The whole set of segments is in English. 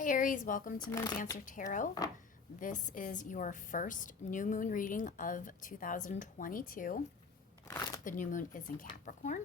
Hi Aries, welcome to Moon Dancer Tarot. This is your first new moon reading of 2022. The new moon is in Capricorn.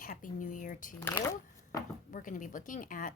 Happy New Year to you. We're going to be looking at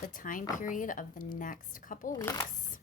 the time period of the next couple weeks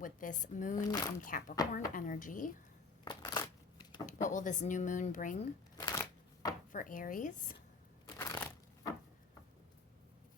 with this moon in Capricorn energy. What will this new moon bring for Aries?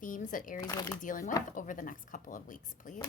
Themes that Aries will be dealing with over the next couple of weeks, please.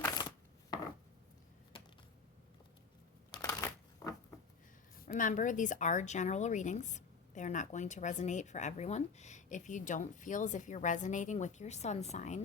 Remember, these are general readings. They're not going to resonate for everyone. If you don't feel as if you're resonating with your sun sign,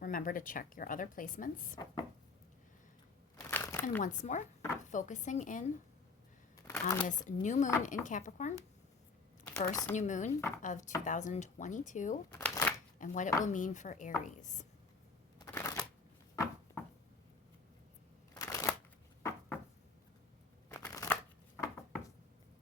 remember to check your other placements. And once more, focusing in on this new moon in Capricorn, first new moon of 2022. And what it will mean for Aries.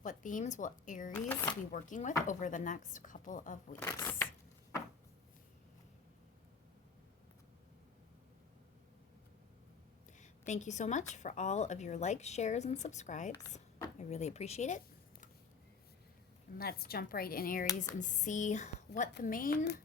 What themes will Aries be working with over the next couple of weeks? Thank you so much for all of your likes, shares, and subscribes. I really appreciate it. And let's jump right in, Aries, and see what the main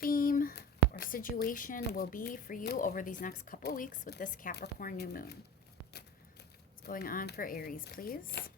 theme or situation will be for you over these next couple of weeks with this Capricorn new moon. What's going on for Aries, please?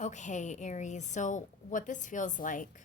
Okay, Aries, so what this feels like,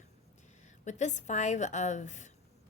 with this Five of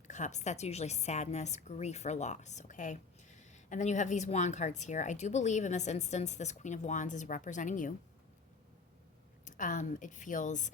Cups, that's usually sadness, grief, or loss, okay? And then you have these Wand cards here. I do believe in this instance, this Queen of Wands is representing you. It feels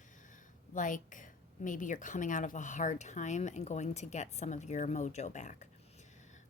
like maybe you're coming out of a hard time and going to get some of your mojo back.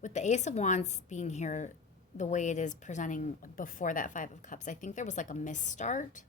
With the Ace of Wands being here, the way it is presenting before that Five of Cups, I think there was like a misstart.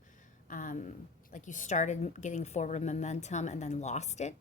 Like you started getting forward momentum and then lost it.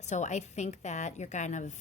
So I think that you're kind of,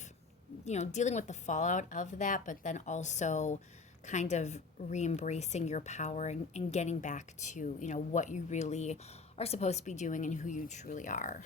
dealing with the fallout of that, but then also kind of re-embracing your power and getting back to, what you really are supposed to be doing and who you truly are.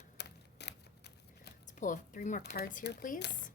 Let's pull 3 more cards here, please.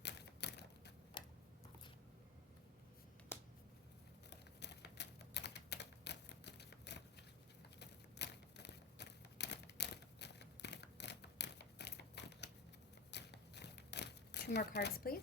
Two more cards, please.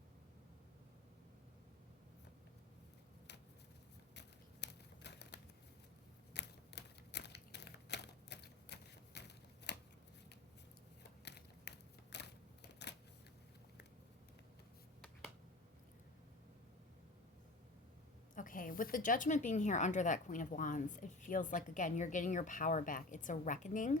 Okay, with the Judgment being here under that Queen of Wands, it feels like, again, you're getting your power back. It's a reckoning.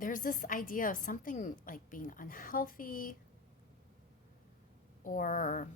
There's this idea of something like being unhealthy or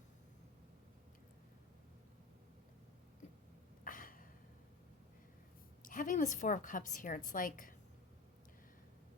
having this Four of Cups here. It's like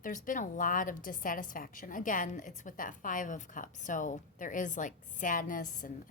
there's been a lot of dissatisfaction. Again, it's with that Five of Cups. So there is like sadness and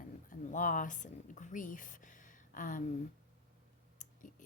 loss and grief.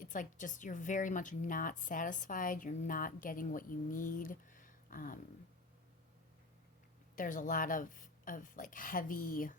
It's like just you're very much not satisfied. You're not getting what you need. There's a lot of like heavy,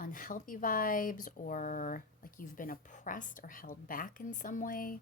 unhealthy vibes, or like you've been oppressed or held back in some way.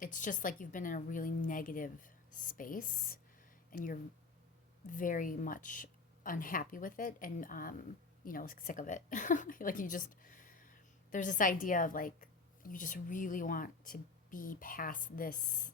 It's just like you've been in a really negative space and you're very much unhappy with it and, sick of it. Like there's this idea of like, you just really want to be past this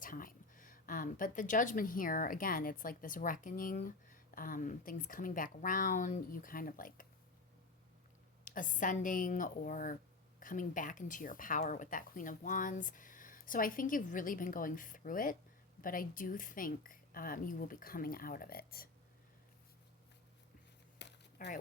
time. But the Judgment here, again, it's like this reckoning, things coming back around, you kind of like ascending or coming back into your power with that Queen of Wands. So I think you've really been going through it. but I do think you will be coming out of it. All right,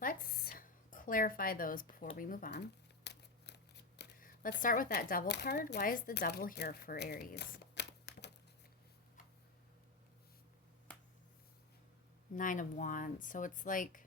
let's clarify those before we move on. Let's start with that Devil card. Why is the Devil here for Aries? Nine of Wands. So it's like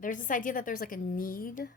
there's this idea that there's like a need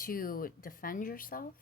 to defend yourself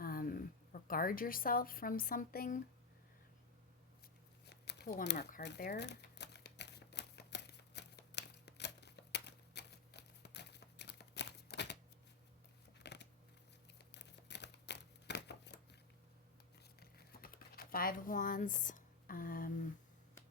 or guard yourself from something. Pull one more card there. Five of Wands.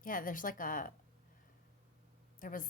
Yeah, there was,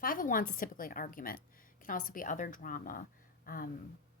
Five of Wands is typically an argument. It can also be other drama.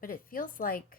But it feels like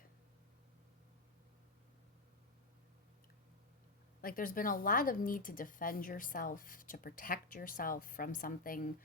there's been a lot of need to defend yourself, to protect yourself from something.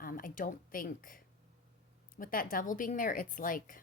I don't think, with that Devil being there, it's like,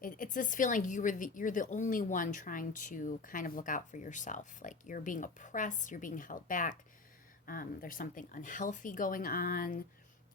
it's this feeling you're the only one trying to kind of look out for yourself. Like you're being oppressed, you're being held back. There's something unhealthy going on.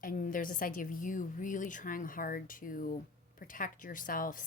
And there's this idea of you really trying hard to protect yourself,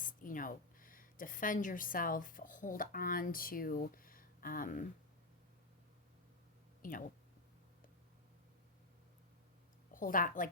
defend yourself, hold on to,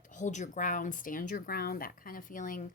hold your ground, stand your ground, that kind of feeling.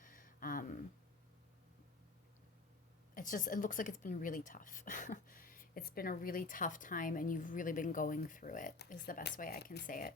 It looks like it's been really tough. It's been a really tough time, and you've really been going through it, is the best way I can say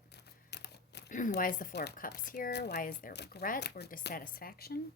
it. Why is the Four of Cups here? Why is there regret or dissatisfaction?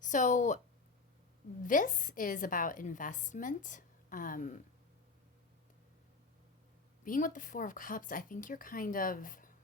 So this is about investment. Being with the Four of Cups, I think you're kind of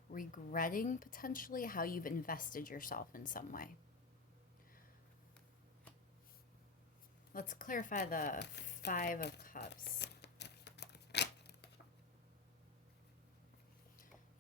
regretting potentially how you've invested yourself in some way. Let's clarify the Five of Cups.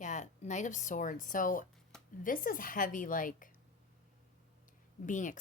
Yeah, Knight of Swords. So this is heavy, like being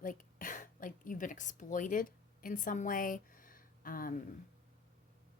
like you've been exploited in some way.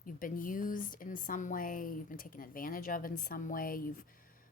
You've been used in some way. You've been taken advantage of in some way. You've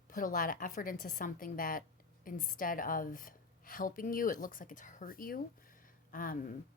put a lot of effort into something that instead of helping you, it looks like it's hurt you.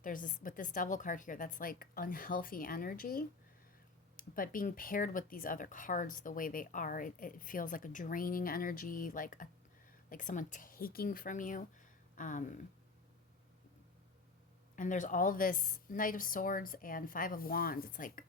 There's this, with this Devil card here, that's like unhealthy energy, but being paired with these other cards the way they are, it feels like a draining energy, like someone taking from you. And there's all this Knight of Swords and Five of Wands. It's like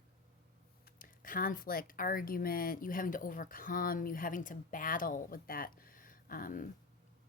conflict, argument, you having to overcome, you having to battle with that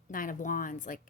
Nine of Wands. Like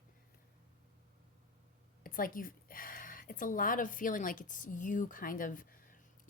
it's a lot of feeling like it's you kind of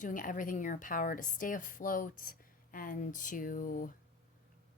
doing everything in your power to stay afloat and to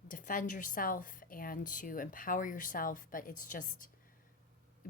defend yourself and to empower yourself, but it's just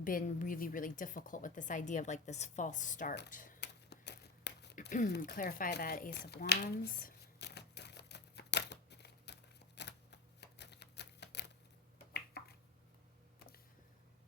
been really, really difficult with this idea of like this false start. Clarify that Ace of Wands.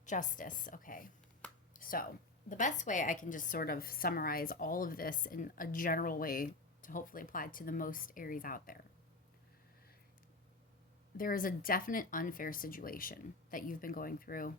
Justice. Okay. So the best way I can just sort of summarize all of this in a general way to hopefully apply to the most Aries out there. There is a definite unfair situation that you've been going through,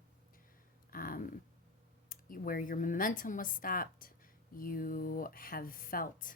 where your momentum was stopped. You have felt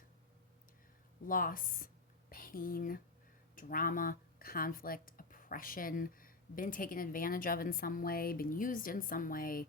loss, pain, drama, conflict, oppression, been taken advantage of in some way, been used in some way,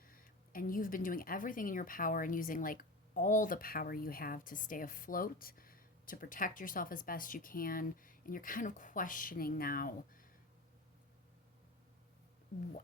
and you've been doing everything in your power and using like all the power you have to stay afloat, to protect yourself as best you can, and you're kind of questioning now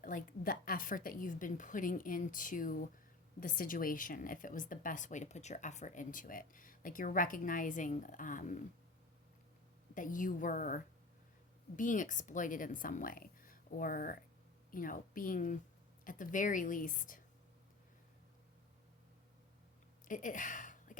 like the effort that you've been putting into the situation, if it was the best way to put your effort into it. Like you're recognizing that you were being exploited in some way, or being, at the very least, like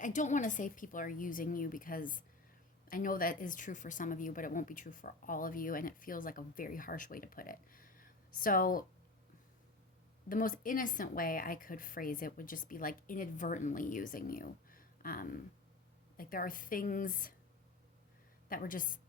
I don't want to say people are using you, because I know that is true for some of you, but it won't be true for all of you, and it feels like a very harsh way to put it. So the most innocent way I could phrase it would just be like inadvertently using you. Um, like there are things that were just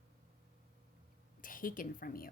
taken from you,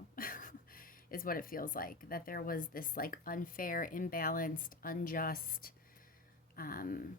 is what it feels like. That there was this like unfair, imbalanced, unjust um,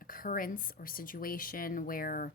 occurrence or situation where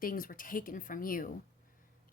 things were taken from you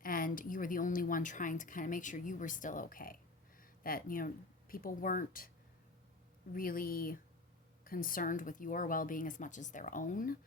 and you were the only one trying to kind of make sure you were still okay. That, people weren't really concerned with your well being as much as their own.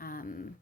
Um,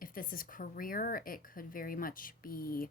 if this is career, it could very much be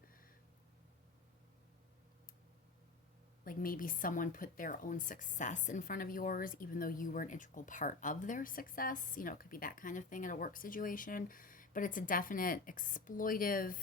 like maybe someone put their own success in front of yours, even though you were an integral part of their success. It could be that kind of thing in a work situation, but it's a definite exploitive,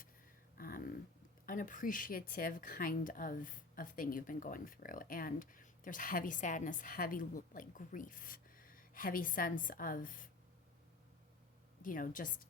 unappreciative kind of thing you've been going through. And there's heavy sadness, heavy like grief, heavy sense of, just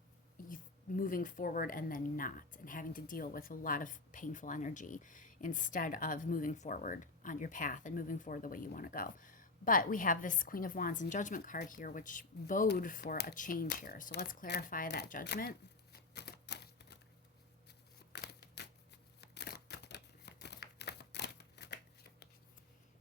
you moving forward and then not, and having to deal with a lot of painful energy instead of moving forward on your path and moving forward the way you want to go. But we have this Queen of Wands and Judgment card here, which bode for a change here. So let's clarify that Judgment.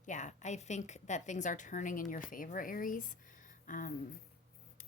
Yeah, I think that things are turning in your favor, Aries.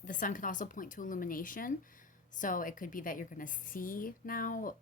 The sun can also point to illumination. So it could be that you're going to see now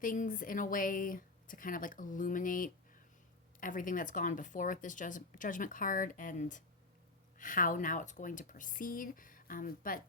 things in a way to kind of like illuminate everything that's gone before with this Judgment card and how now it's going to proceed. But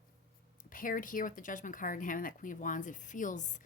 paired here with the Judgment card and having that Queen of Wands, it feels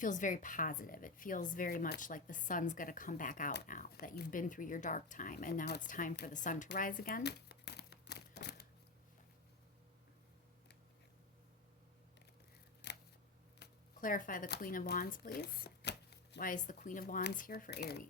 very positive. It feels very much like the sun's going to come back out now, that you've been through your dark time and now it's time for the sun to rise again. Clarify the Queen of Wands, please. Why is the Queen of Wands here for Aries?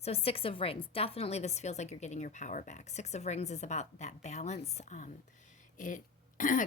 So Six of Rings. Definitely this feels like you're getting your power back. Six of Rings is about that balance. It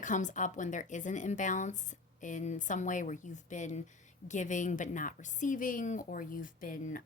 comes up when there is an imbalance in some way where you've been giving but not receiving, or you've been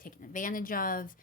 taken advantage of.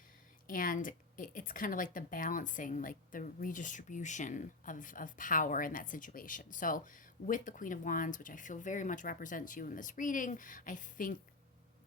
And it's kind of like the balancing, like the redistribution of power in that situation. So with the Queen of Wands, which I feel very much represents you in this reading, I think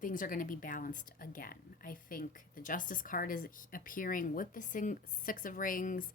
things are going to be balanced again. I think the Justice card is appearing with the Six of Rings.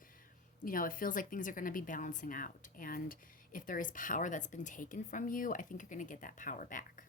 It feels like things are going to be balancing out. And if there is power that's been taken from you, I think you're going to get that power back.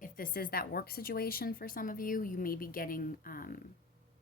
If this is that work situation for some of you, you may be getting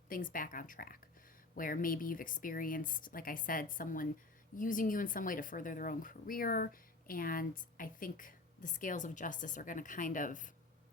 things back on track, where maybe you've experienced, like I said, someone using you in some way to further their own career. And I think the scales of justice are going to kind of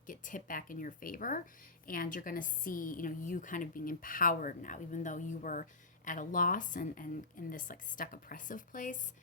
get tipped back in your favor. And you're going to see, you kind of being empowered now, even though you were at a loss and in this like stuck oppressive place.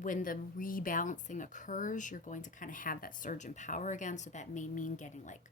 When the rebalancing occurs, you're going to kind of have that surge in power again. So that may mean getting like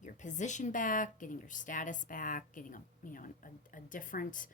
your position back, getting your status back, getting a different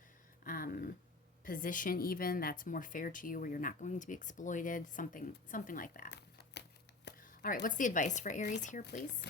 position even that's more fair to you, where you're not going to be exploited, something like that. All right, what's the advice for Aries here, please?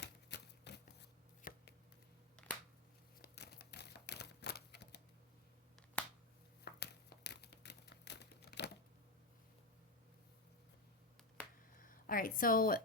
All right, so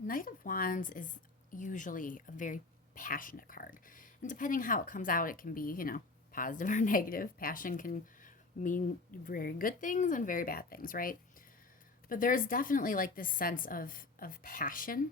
Knight of Wands is usually a very passionate card. And depending how it comes out, it can be, positive or negative. Passion can mean very good things and very bad things, right? But there's definitely like this sense of passion.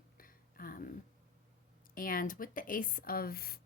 And with the Ace of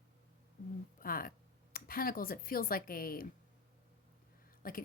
Pentacles, it feels like an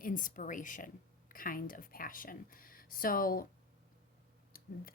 inspiration kind of passion. So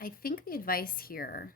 I think the advice here,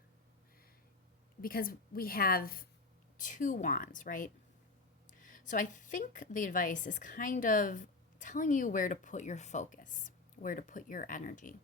because we have two wands, right? So I think the advice is kind of telling you where to put your focus, where to put your energy.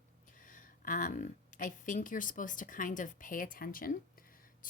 I think you're supposed to kind of pay attention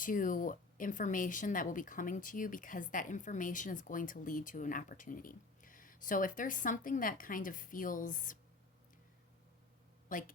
to information that will be coming to you, because that information is going to lead to an opportunity. So if there's something that kind of feels like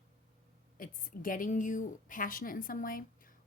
it's getting you passionate in some way,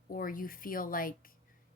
or you feel like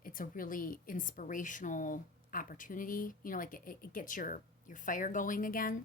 it's a really inspirational opportunity, like it gets your fire going again,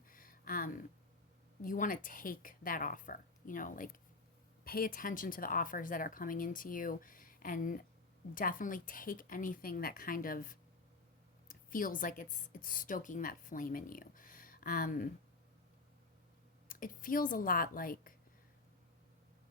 um, you want to take that offer, like pay attention to the offers that are coming into you, and definitely take anything that kind of feels like it's stoking that flame in you. Um, it feels a lot like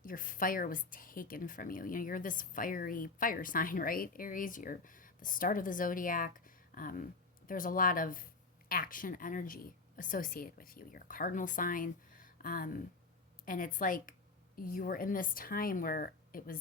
your fire was taken from you. You're this fiery fire sign, right, Aries? You're the start of the zodiac. There's a lot of action energy associated with you. You're a cardinal sign. And it's like you were in this time where it was,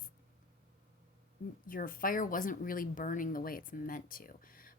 your fire wasn't really burning the way it's meant to.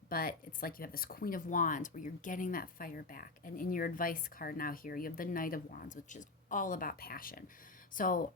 But it's like you have this Queen of Wands where you're getting that fire back. And in your advice card now here, you have the Knight of Wands, which is all about passion. So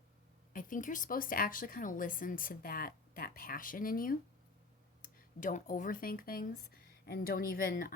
I think you're supposed to actually kind of listen to that passion in you. Don't overthink things, and don't even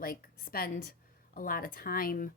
like spend a lot of time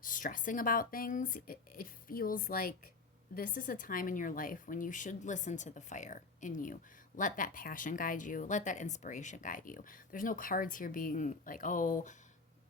stressing about things. It feels like this is a time in your life when you should listen to the fire in you. Let that passion guide you. Let that inspiration guide you. There's no cards here being like, oh,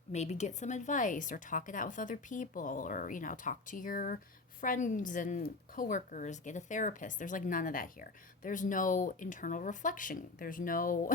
maybe get some advice or talk it out with other people, or talk to your friends and coworkers, get a therapist. There's like none of that here. There's no internal reflection. There's no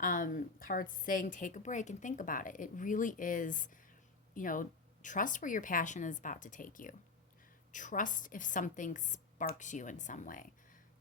cards saying take a break and think about it. It really is, trust where your passion is about to take you. Trust if something sparks you in some way.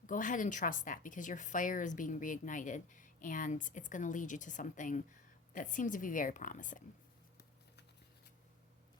Go ahead and trust that, because your fire is being reignited and it's going to lead you to something that seems to be very promising.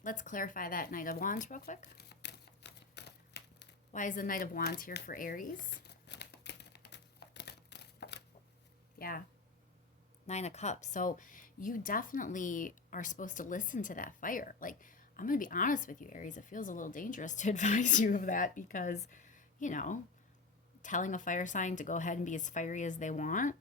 Let's clarify that Knight of Wands real quick. Why is the Knight of Wands here for Aries? Yeah, Nine of Cups. So you definitely are supposed to listen to that fire. Like, I'm going to be honest with you, Aries. It feels a little dangerous to advise you of that, because, telling a fire sign to go ahead and be as fiery as they want,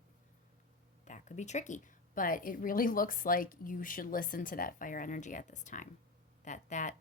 that could be tricky. But it really looks like you should listen to that fire energy at this time. That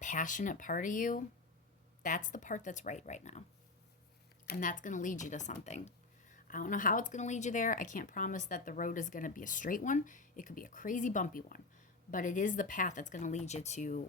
passionate part of you, that's the part that's right now. And that's going to lead you to something. I don't know how it's going to lead you there. I can't promise that the road is going to be a straight one. It could be a crazy bumpy one. But it is the path that's going to lead you to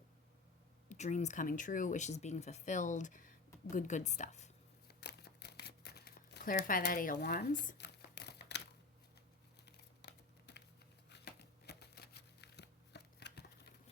dreams coming true, wishes being fulfilled, good stuff. Clarify that Eight of Wands.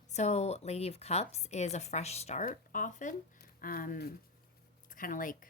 So Lady of Cups is a fresh start often. It's kind of like,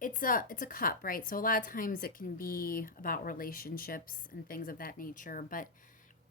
it's a cup, right? So a lot of times it can be about relationships and things of that nature, but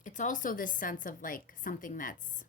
it's also this sense of like something that's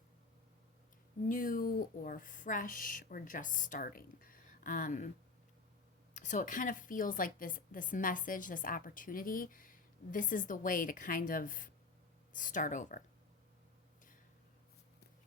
new or fresh or just starting. So it kind of feels like this message, this opportunity, this is the way to kind of start over.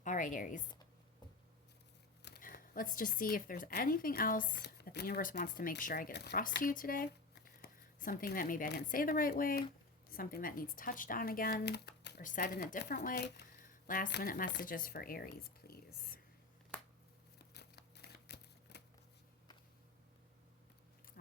All right, Aries. Let's just see if there's anything else that the universe wants to make sure I get across to you today. Something that maybe I didn't say the right way, something that needs touched on again or said in a different way. Last minute messages for Aries, please.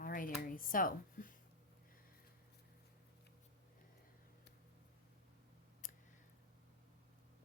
All right, Aries. So,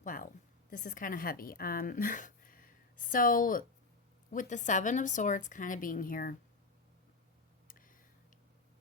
well, this is kind of heavy. So, with the Seven of Swords kind of being here,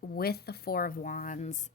with the Four of Wands,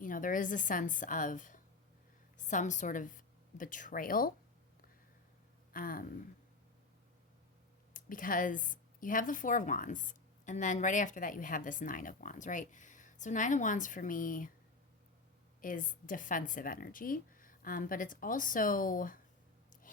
there is a sense of some sort of betrayal. Because you have the Four of Wands, and then right after that you have this Nine of Wands, right? So Nine of Wands for me is defensive energy, but it's also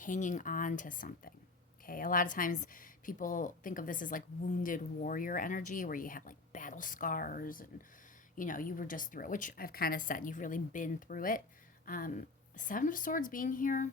hanging on to something. Okay, a lot of times people think of this as like wounded warrior energy, where you have like battle scars and you were just through it, which I've kind of said you've really been through it. Seven of Swords being here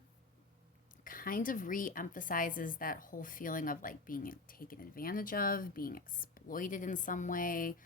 kind of re-emphasizes that whole feeling of like being taken advantage of, being exploited in some way.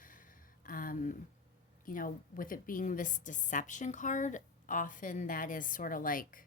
With it being this deception card, often that is sort of like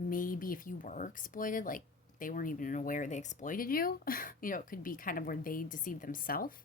maybe if you were exploited, like they weren't even aware they exploited you. It could be kind of where they deceived themselves.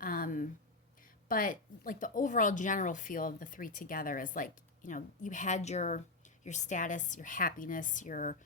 Um, but like the overall general feel of the three together is like, you had your status, your happiness, your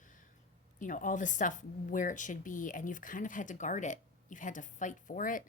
all the stuff where it should be, and you've kind of had to guard it. You've had to fight for it.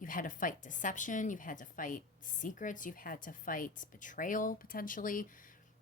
You've had to fight deception. You've had to fight secrets. You've had to fight betrayal potentially.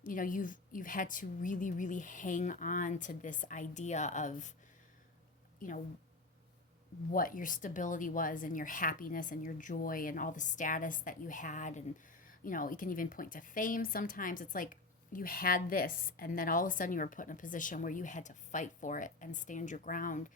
You've had to really really hang on to this idea of you know what your stability was and your happiness and your joy and all the status that you had. And you can even point to fame. Sometimes it's like you had this and then all of a sudden you were put in a position where you had to fight for it and stand your ground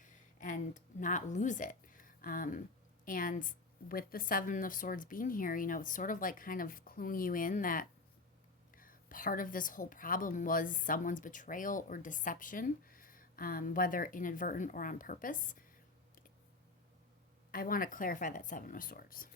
and not lose it. And with the Seven of Swords being here, it's sort of like kind of cluing you in that part of this whole problem was someone's betrayal or deception, whether inadvertent or on purpose. I want to clarify that Seven of Swords.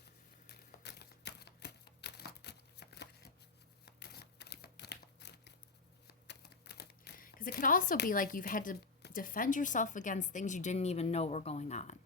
Because it could also be like you've had to defend yourself against things you didn't even know were going on,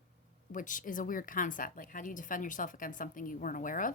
which is a weird concept. Like, how do you defend yourself against something you weren't aware of?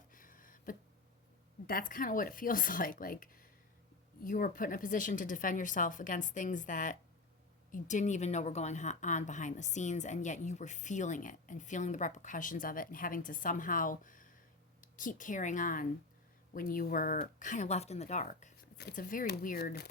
But that's kind of what it feels like. Like, you were put in a position to defend yourself against things that you didn't even know were going on behind the scenes, and yet you were feeling it and feeling the repercussions of it and having to somehow keep carrying on when you were kind of left in the dark. It's a very weird,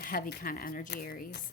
heavy kind of energy, Aries.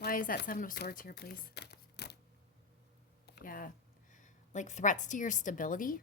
Why is that Seven of Swords here, please? Yeah. Like threats to your stability,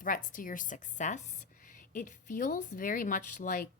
threats to your success. It feels very much like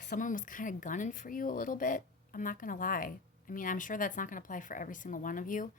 someone was kind of gunning for you a little bit. I'm not going to lie. I mean, I'm sure that's not going to apply for every single one of you.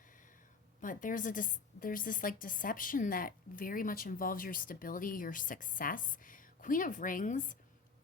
But there's this like deception that very much involves your stability, your success. Queen of Rings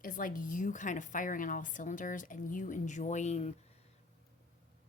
is like you kind of firing on all cylinders and you enjoying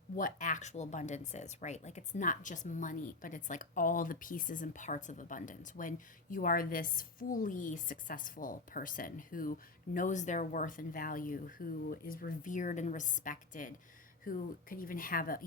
what actual abundance is, right? Like it's not just money, but it's like all the pieces and parts of abundance. When you are this fully successful person who knows their worth and value, who is revered and respected, who could even have a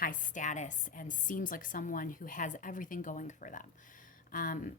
high status and seems like someone who has everything going for them.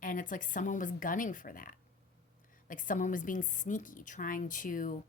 And it's like someone was gunning for that. Like someone was being sneaky, trying to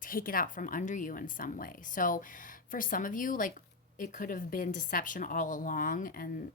take it out from under you in some way. So for some of you, like it could have been deception all along. And,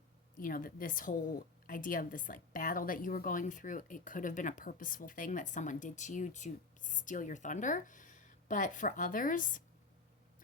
this whole idea of this like battle that you were going through, it could have been a purposeful thing that someone did to you to steal your thunder. But for others,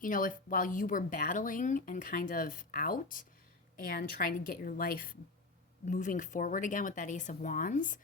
if while you were battling and kind of out and trying to get your life moving forward again with that Ace of Wands,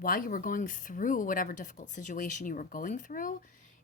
while you were going through whatever difficult situation you were going through,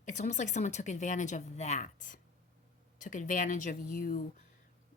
it's almost like someone took advantage of that, took advantage of you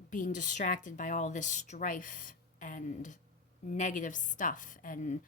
being distracted by all this strife and negative stuff and,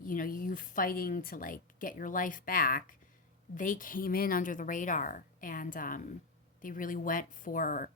you fighting to like get your life back. They came in under the radar and they really went for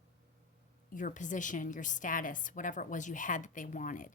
your position, your status, whatever it was you had that they wanted.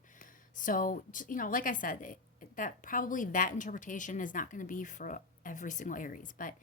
So, like I said, that probably that interpretation is not going to be for every single Aries, but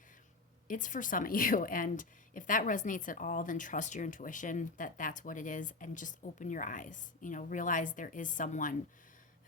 it's for some of you. And if that resonates at all, then trust your intuition that that's what it is and just open your eyes. Realize there is someone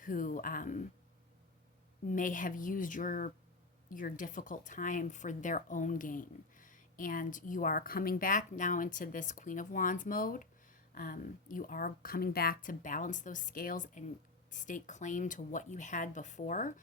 who may have used your difficult time for their own gain. And you are coming back now into this Queen of Wands mode. You are coming back to balance those scales and stake claim to what you had before.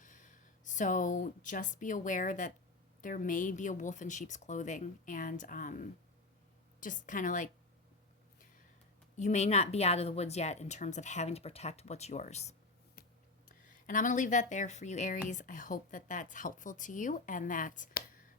So just be aware that there may be a wolf in sheep's clothing, and just kind of like you may not be out of the woods yet in terms of having to protect what's yours. And I'm going to leave that there for you, Aries. I hope that that's helpful to you and that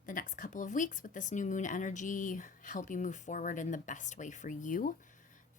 the next couple of weeks with this new moon energy help you move forward in the best way for you.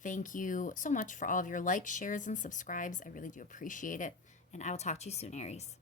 Thank you so much for all of your likes, shares, and subscribes. I really do appreciate it. And I will talk to you soon, Aries.